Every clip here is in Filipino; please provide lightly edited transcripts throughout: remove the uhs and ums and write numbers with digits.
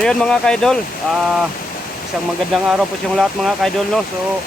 So yun mga ka-idol, isang magandang araw po sa yung lahat mga ka-idol, no? So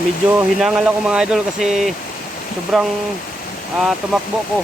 medyo hinangal ako mga idol kasi sobrang tumakbo ko.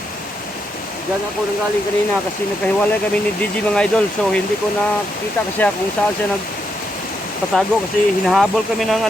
Diyan ako nanggaling kanina kasi nagkahiwalay kami ni DJ mga idol. So hindi ko nakita kasi kung saan siya nagpatago kasi hinahabol kami ng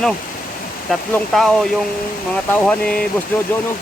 tatlong tao, yung mga tauhan ni Boss Jojo, no?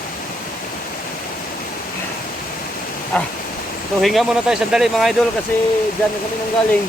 So hinga muna tayo sandali mga idol kasi diyan na kami nanggaling.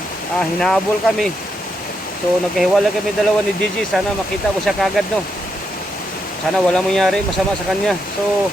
Hinahabol kami. So nagkahiwalay kami dalawa ni DJ. Sana makita ko siya kagad, no? Sana wala mangyari masama sa kanya. So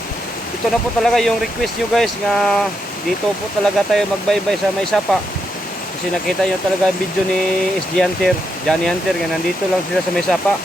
ito na po talaga yung request nyo guys, nga dito po talaga tayo magbaybay sa May Sapa. Kasi nakita nyo talaga yung video ni SD Hunter, Johnny Hunter, nga nandito lang sila sa May Sapa.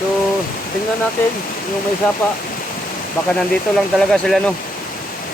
So tingnan natin yung May Sapa, baka nandito lang talaga sila, no?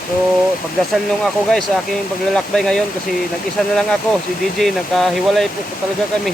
So pagdasal nung ako guys sa aking paglalakbay ngayon, kasi nag-isa na lang ako, si DJ, nagkahiwalay po talaga kami.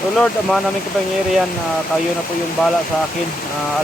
So Lord, amahan namin kapangyarihan, kayo na po yung bala sa akin.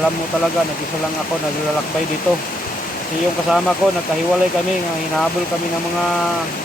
Alam mo talaga, nag-isa lang ako naglalakbay dito. Kasi yung kasama ko, nagkahiwalay kami, hinahabol kami ng mga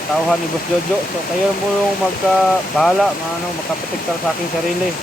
tauhan ni Boss Jojo. So kayo mo yung magkabahala, makaprotektar sa aking sarili.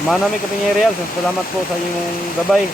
Amahan namin kapangyarihan, salamat po sa inyong gabay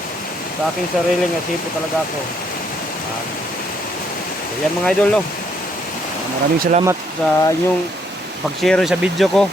sa aking sarili, nga sipo talaga ako. So yan mga idol, no? Maraming salamat sa inyong pag-share sa video ko,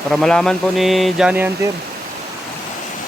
para malaman po ni Johnny Hunter.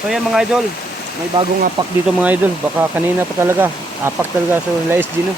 So yan mga idol, may bagong apak dito mga idol. Baka kanina pa talaga, apak talaga sa LSD, no?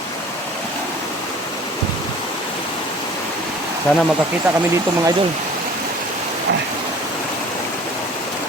Sana magkakita kami dito mga idol.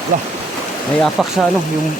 Lah, may apak sa yung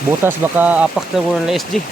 butas, baka apak talaga ng LSD.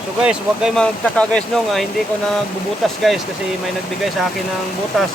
So guys, huwag kayo magtaka guys, no, hindi ko nagbubutas guys, kasi may nagbigay sa akin ng butas.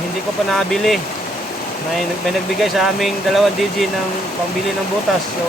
Hindi ko pa nabili. May nagbigay sa aming dalawang DJ ng pambili ng butas. So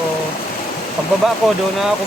pagbaba ko doon na ako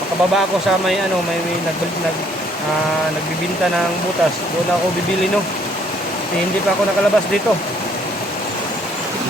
pagkababa ako sa may nagbibinta ng butas, doon ako bibili, no? Kasi hindi pa ako nakalabas dito.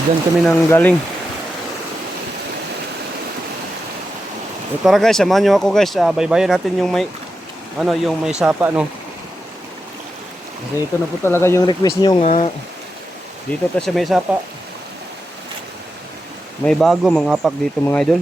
Diyan kami nang galing. So tara guys, samahan nyo ako guys. Baybayan natin yung may yung May Sapa, no? Kasi ito na po talaga yung request nyo, nga dito tayo sa May Sapa. May bago mga apak dito mga idol.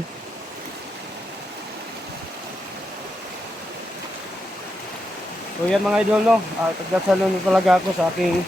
So yan mga idol, no? Pagdasal na talaga ako sa aking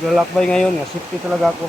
paglalakbay ngayon, nga safety talaga ako.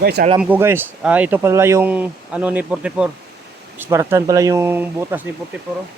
Guys, alam ko guys, ito pala yung ni 44. Spartan pala yung butas ni 44, oh.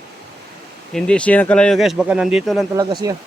Hindi siya nakalayo guys, baka nandito lang talaga siya.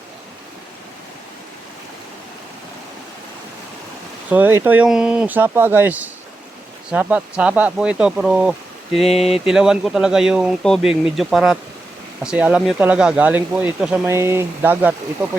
So ito yung sapa guys. Sapa po ito, pero tinitilawan ko talaga yung tubig, medyo parat. Kasi alam nyo talaga, galing po ito sa may dagat. Ito po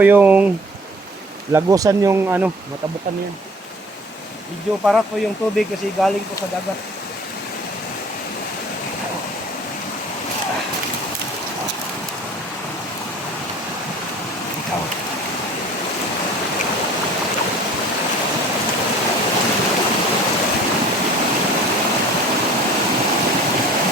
yung lagusan, yung matabukan yan. Medyo parat po yung tubig kasi galing po sa dagat. Ikaw.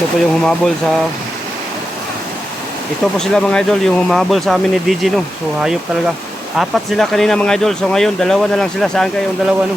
Ito po yung humabol ito po sila mga idol, yung humabol sa amin ni DJ, no? So hayop talaga. 4 sila kanina mga idol. So ngayon 2 na lang sila. Saan kayo yung 2, no?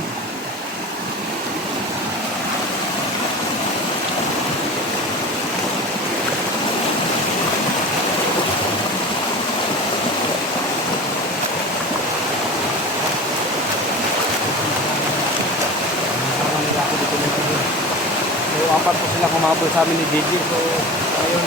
So 4 po sila humabol sa amin ni DJ. So ngayon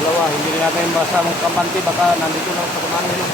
2, hindi rin natin basta mong kampante, baka nandito lang sa kumanin, no?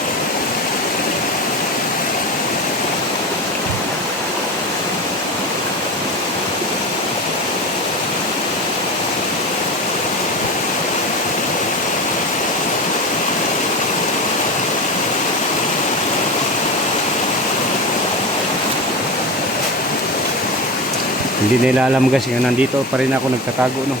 Hindi nila alam guys, nga nandito pa rin ako nagtatago, no.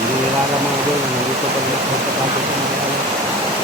Hindi nila alam mga idol, nandito pa rin ako nagtatago sa mga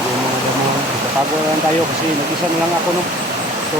yung mga damahan. Nagtatago lang tayo kasi nag-isa na lang ako, no. So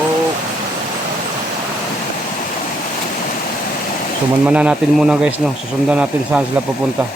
sumanmana natin muna guys, no. Susundan natin saan sila pupunta.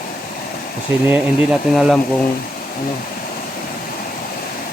Kasi hindi natin alam kung ano,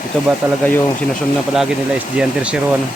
ito ba talaga yung sinusundan palagi nila SG Hunter 01, no.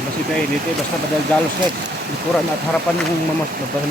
Masih tayo dito, basta madaldalos kahit likuran at harapan yung masjid tayo.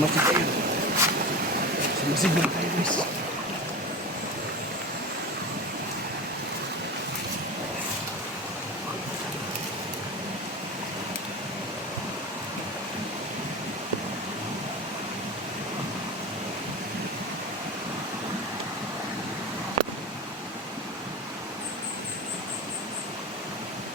Masjid lang tayo guys.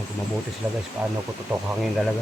Kung mabuti sila guys, paano ko tutukhangin talaga.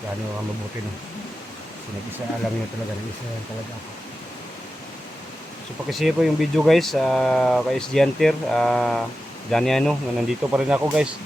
Paano ka mabuti, no? So nag-isa, alam nyo talaga, nag-isa yan talaga ako. So pakishare po yung video guys, kay SG Hunter. Johnny ano, nga nandito pa rin ako guys.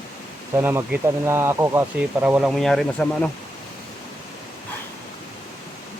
Sana magkita nila ako kasi para walang mangyari masama no.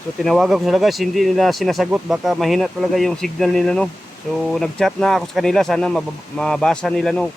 So tinawagan ko sila guys, hindi nila sinasagot, baka mahina talaga yung signal nila no. So nagchat na ako sa kanila, sana mabasa nila no.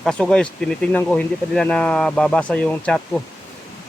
Kaso guys, tinitingnan ko hindi pa nila nababasa yung chat ko.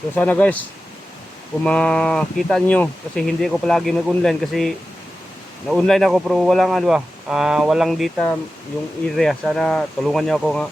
So sana guys, kung makita nyo, kasi hindi ko palagi mag-online kasi na-online ako pero walang data yung area. Sana tulungan niyo ako nga.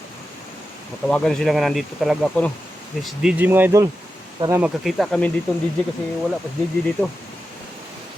Matawagan sila nga nandito talaga ako no. This DJ mga idol. Sana magkakita kami dito ng DJ kasi wala pa si DJ dito.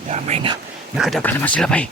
Damay na. Nakadaga naman sila pa eh.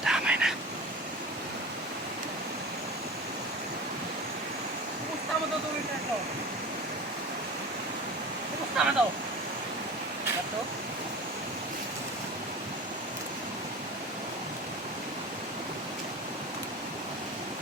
Damay na. Kumusta mo tutuloy na ito? Kumusta mo to? Ito?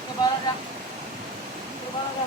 Kabala na. Kabala na.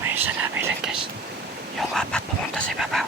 May isa na bilin guys. Yung apat pumunta sa baba.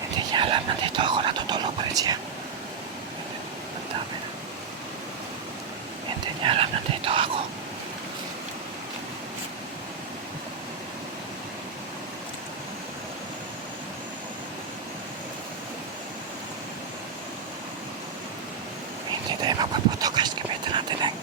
Hindi niya alam nandito ako, natutulog pa rin siya. Ang dami na. Hindi niya alam nandito ako. Hindi tayo magpaputo guys, gamitin natin ang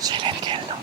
silent kill no.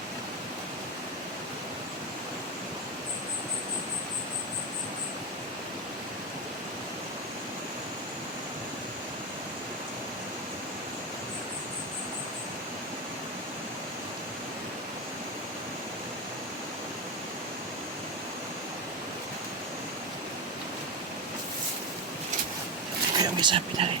Yung isa pinali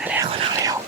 ako ng liyaw.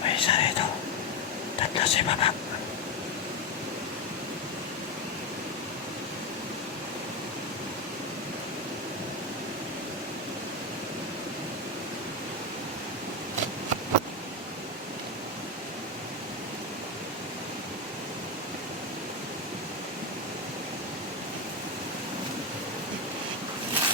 May isa rito. Tatlo sa baba.